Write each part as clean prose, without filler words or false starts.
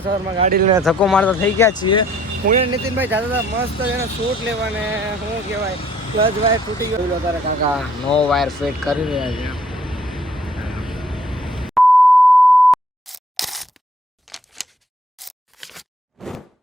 સવારમાં ગાડી લઈને ધક્કો મારતા થઈ ગયા છીએ. હું ને નીતિનભાઈ જતા હતા મસ્ત એને શૂટ લેવાને શું કહેવાય ક્લચ વાયર તૂટી ગયો તારે કાકા નો વાયર ફિટ કરી રહ્યા છે.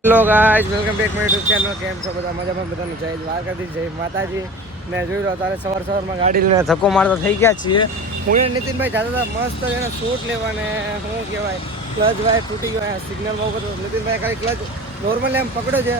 Hello guys, welcome back my YouTube channel. કેમ છો બધા? મજામાં? બધાનું જય દ્વારકાધીશ, જય માતાજી. ને જોઈ લો તારે સવારમાં ગાડી લઈને ધક્કો મારતા થઈ ગયા છીએ. હું ને નીતિનભાઈ જતા હતા મસ્ત એને શૂટ લેવાને શું કહેવાય ક્લચ વાયર તૂટી ગયો. સિગ્નલમાં ઉભો હતો નીતિનભાઈ, ખાલી ક્લચ નોર્મલી એમ પકડ્યો છે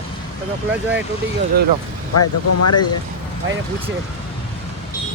તો ક્લચ વાયર તૂટી ગયો. જોઈ લો ભાઈ ધક્કો મારે છે. ભાઈને પૂછીએ,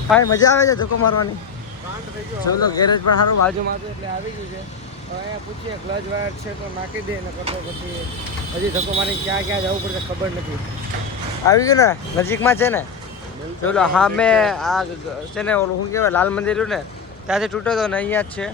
ભાઈ મજા આવે છે ધક્કો મારવાની? ચલો ગેરેજ પણ સારું બાજુમાં હતું એટલે આવી ગયું છે. હવે અહીંયા પૂછીએ ક્લચ વાયર છે તો નાખી દે ને કરતો પછી હજી ધક્કો મારી ક્યાં ક્યાં જવું પડશે ખબર નથી. આવી ગયું ને, નજીકમાં છે ને. ચલો હા, મેં આ છે ને ઓલું શું કહેવાય લાલ મંદિર ને ત્યાંથી તૂટ્યો હતો ને અહીંયા જ છે.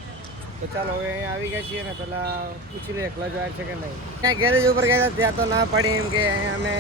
તો ચાલો હવે અહીંયા આવી ગયા છીએ ને પહેલાં પૂછી લઈએ ક્લચ વાયર છે કે નહીં. ત્યાં ગેરેજ ઉપર ગયા હતા ત્યાં તો ના પાડી એમ કે અહીંયા અમે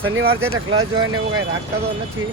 શનિવાર છે એટલે ક્લચ વાયર ને એવું કાંઈ રાખતા તો નથી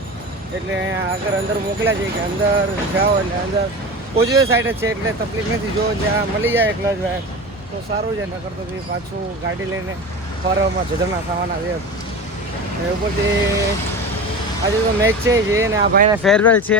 એટલે અહીંયા આગળ અંદર મોકલ્યા છે કે અંદર જાઓ એટલે અંદર પોઝિટિવ સાઈડ જ છે એટલે તકલીફ નથી. જો જ્યાં મળી જાય ક્લચ વાયર તો સારું છે, નકર તો પાછું ગાડી લઈને ફરવામાં ઝઘડા થવાના છે. ઉપરથી આજે તો મેચ છે જે ને આ ભાઈને ફેરવેલ છે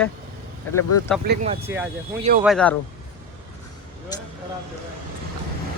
એટલે બધું તકલીફમાં જ છે આજે. શું કેવું ભાઈ તારું?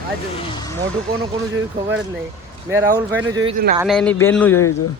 આજ મોઢું કોનું કોનું જોયું ખબર જ નહીં. મેં રાહુલભાઈનું જોયું હતું ને આને એની બેનનું જોયું હતું.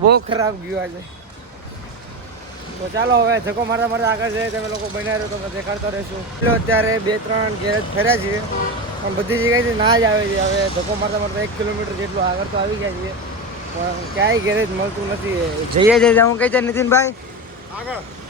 બહુ ખરાબ ગયું આજે. તો ચાલો હવે ધક્કો મારતા મારતા આગળ જઈએ. તમે લોકો બન્યા રહ્યો તો દેખાડતા રહીશું. એટલે અત્યારે 2-3 ગેરેજ ફર્યા છીએ પણ બધી જગ્યાએથી ના જ આવે છે. હવે ધક્કો મારતા મારતા 1 કિલોમીટર જેટલું આગળ તો આવી ગયા છીએ પણ ક્યાંય ગેરેજ મળતું નથી. જઈએ હું કહે છે નીતિનભાઈ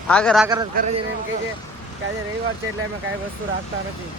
આગળ આગળ જ કરે છે ને એમ કહે છે કે આજે રવિવાર છે એટલે અમે કાંઈ વસ્તુ રાખતા નથી.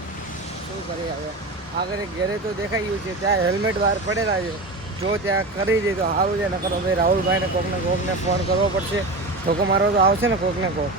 શું કરીએ હવે? આગળ એક ગેરેજ તો દેખાઈ ગયું છે, ત્યાં હેલ્મેટ બહાર પડેલા છે. જો ત્યાં કરી દે તો સારું છે, નકર ભાઈ રાહુલભાઈને કોકને ફોન કરવો પડશે. ધક્કો મારવા તો આવશે ને કોકને કોક,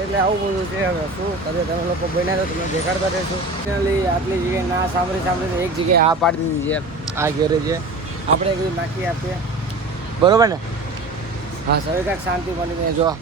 એટલે આવું બધું છે. હવે શું કરીએ? તમે લોકો બન્યા તો તમે દેખાડતા રહેશું. ફાઇનલી આટલી જગ્યાએ ના સાંભળીને એક જગ્યાએ હા પાડી દીધી છે. આ ગેરેજ છે આપણે કીધું નાખી આપીએ, બરોબર ને? હા સવે કાંઈક શાંતિ મળીને. જો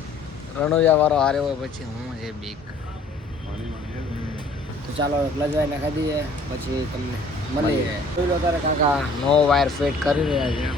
રણોજાવાળો હારે હોય પછી હું છે બીક. તો ચાલો ક્લચ વાયર નાખી દઈએ પછી તમને મળીએ. જોઈ લો તારે કાકા નો વાયર ફિટ કરી રહ્યા છે.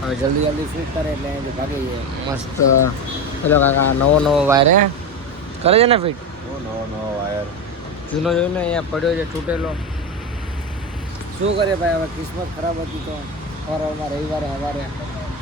હવે જલ્દી ફિટ કરે એટલે અહીંથી ભાગી જઈએ મસ્ત. પેલો કાકા નવો વાયર હે કરે છે ને ફિટ. નવો વાયર જૂનો જોઈને અહીંયા પડ્યો છે તૂટેલો. શું કરે ભાઈ, હવે કિસ્મત ખરાબ હતી તો સવારમાં રવિવારે સવારે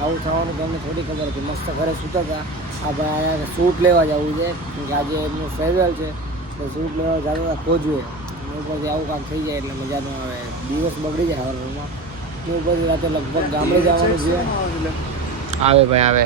આવું થવાનું તમને થોડી ખબર હતી. મસ્ત ઘરે સૂતા હતા. આ ભાઈ અહીંયા શૂટ લેવા જવું છે કે આજે એમનું ફેરવેલ છે તો શૂટ લેવા જતા હતા ખોજવે. ઉપરથી આવું કામ થઈ જાય એટલે મજા ન આવે, દિવસ બગડી જાય સવારમાં. ઉપરથી રાતે લગભગ ગામડે જવાનું છે. આવે ભાઈ આવે,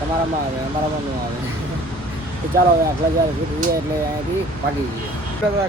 તમારામાં આવે અમારામાં ન આવે. તો ચાલો હવે આ ક્લચ વાયર ફિટ થઈએ એટલે અહીંયાથી ભાગી જઈએ.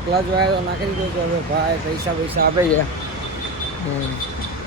ક્લચ વાયર તો નાખી દીધો તો હવે ભાઈ પૈસા આપે છે.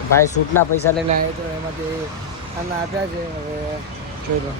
ભાઈ શૂટના પૈસા લઈને આવ્યો તો એમાંથી આને આપ્યા છે. હવે જોઈ લો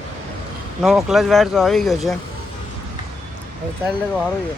નવો ક્લચ વાયર તો આવી ગયો છે. હવે ચાલે તો સારું છે.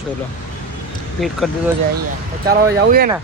જોઈ લો ફિટ કરી દીધો છે અહીંયા. તો ચાલો હવે જવું છે ને,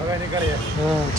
હવે નીકળીએ.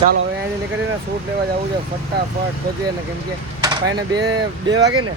ચાલો હવે અહીંયાથી નીકળીને શૂટ લેવા જવું છે ફટાફટ પહોંચીએ ને, કેમ કે ભાઈને બે વાગે ને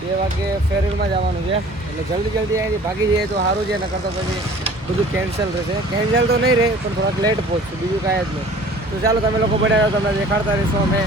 2 વાગે ફેરવેલમાં જવાનું છે એટલે જલ્દી અહીંયાથી ભાગી જઈએ તો સારું છે. ને કરતાં પછી બધું કેન્સલ રહેશે. કેન્સલ તો નહીં રહે પણ થોડાક લેટ પહોંચશું, બીજું કાંઈ જ નહીં. તો ચાલો તમે લોકો પડ્યા તમને દેખાડતા રહીશું અમે.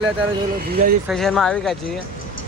અત્યારે જોઈ લો જીજાજી ફેશનમાં આવી ગયા છીએ.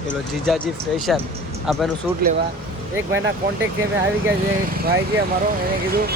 પેલો જીજાજી ફેશન આ ભાઈનું શૂટ લેવા એક ભાઈના કોન્ટેક્ટથી અમે આવી ગયા છે. ભાઈ છે અમારો, એને કીધું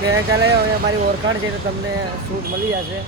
કે ચાલે અમારી ઓળખાણ છે તો તમને શૂટ મળી જશે.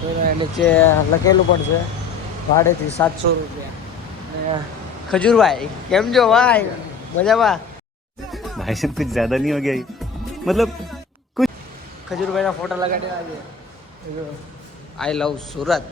તો નીચે લખેલું પણ છે ભાડેથી 700 રૂપિયા. ખજૂરભાઈ કેમ છો ભાઈ? મજામાં? भाई साहब कुछ ज्यादा नहीं हो गया मतलब कुछ. ખજૂરભાઈના ફોટા લગાડેલા છે. આઈ લવ સુરત.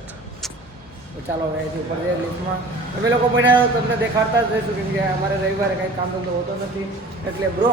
તો ચાલો હવે અહીંથી ઉપર જઈએ લિફ્ટમાં. તમે લોકો બન્યા તમને દેખાડતા જ રહીશું કેમ કે અમારે રવિવારે કંઈ કામ ધંધો હોતો નથી એટલે બ્રો.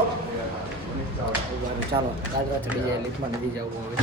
ચાલો ગાજવા ચડી જાય, લિફ્ટમાં નથી જવું હવે,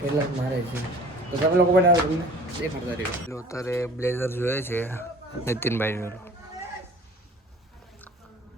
પહેલાં જ મારે છે. તો તમે લોકો બન્યા તમને દેખાડતા રહ્યો. અત્યારે બ્લેઝર જોઈએ છે નીતિનભાઈ જોડે.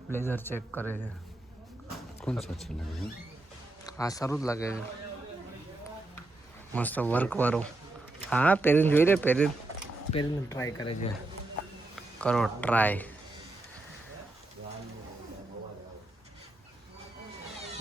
બ્લેઝર ચેક કરે છે. कौन सा अच्छा लगे? હા સારું જ લાગે છે મસ્ત વર્કવાળું હા પહેરીને જોઈ લે પહેરીને ટ્રાય કરે છે કરો ટ્રાય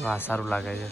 હા સારું લાગે છે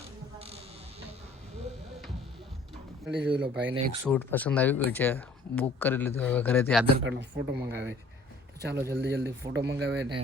જોઈ લો ભાઈને એક સૂટ પસંદ આવી ગયું છે બુક કરી લીધું હવે ઘરેથી આધાર કાર્ડનો ફોટો મંગાવે છે તો ચાલો જલ્દી ફોટો મંગાવે ને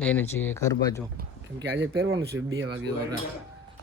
લઈને જઈએ ઘર બાજુ કેમ કે આજે પહેરવાનું છે 2 વાગે વાળા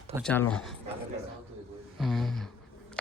તો ચાલો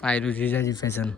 આયરું જીજાજી ફેશન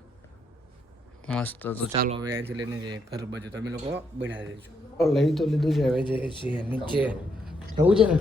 મસ્ત તો ચાલો હવે અહીંથી લઈને જઈએ ઘર બાજુ તમે લોકો બનાવી દેજો લઈ તો લીધું છે હવે જઈએ છીએ નીચે જવું છે ને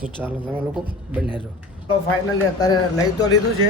તો ચાલો તમે લોકો બનાવી તો ફાઇનલી અત્યારે લઈ તો લીધું છે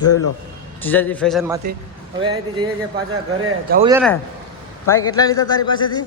જોઈ લો જીજાજી ફેશનમાંથી હવે અહીંથી જઈએ છીએ પાછા ઘરે જવું છે ને ભાઈ કેટલા લીધા તારી પાસેથી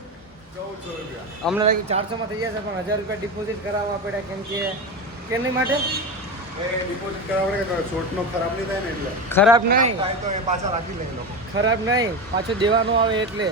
1400 રૂપિયા અમને લાગી 400માં થઈ જશે પણ 1000 રૂપિયા ડિપોઝિટ કરાવવા પડ્યા કેમ કે કેની માટે ડિપોઝિટ કરાવડે કે શોર્ટનો ખરાબ નહીં થાય ને એટલે ખરાબ નહીં તો એ પાછા રાખી લે લોકો ખરાબ નહીં પાછું દેવાનું આવે એટલે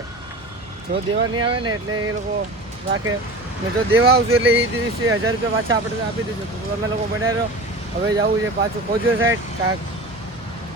જો દેવા નહીં આવે ને એટલે એ લોકો રાખે ને જો દેવા આવશે એટલે એ દિવસે 1000 રૂપિયા પાછા આપણે આપી દીધું તો તમે લોકો બનાવી રહ્યો હવે જવું છે પાછું ખોજો સાઈડ કાંક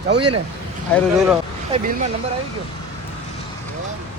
જવું છે ને આયરો જોઈ લો એ બિલમાં નંબર આવી ગયો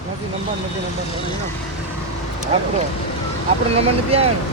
નથી નંબર આપણો નંબર નથી આવ્યો ને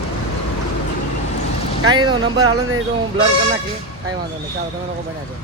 કાંઈ તો નંબર હાલો નહીં તો હું બ્લર કરી નાખી કાંઈ વાંધો નહીં ચાલો તમે લોકો બનાવજો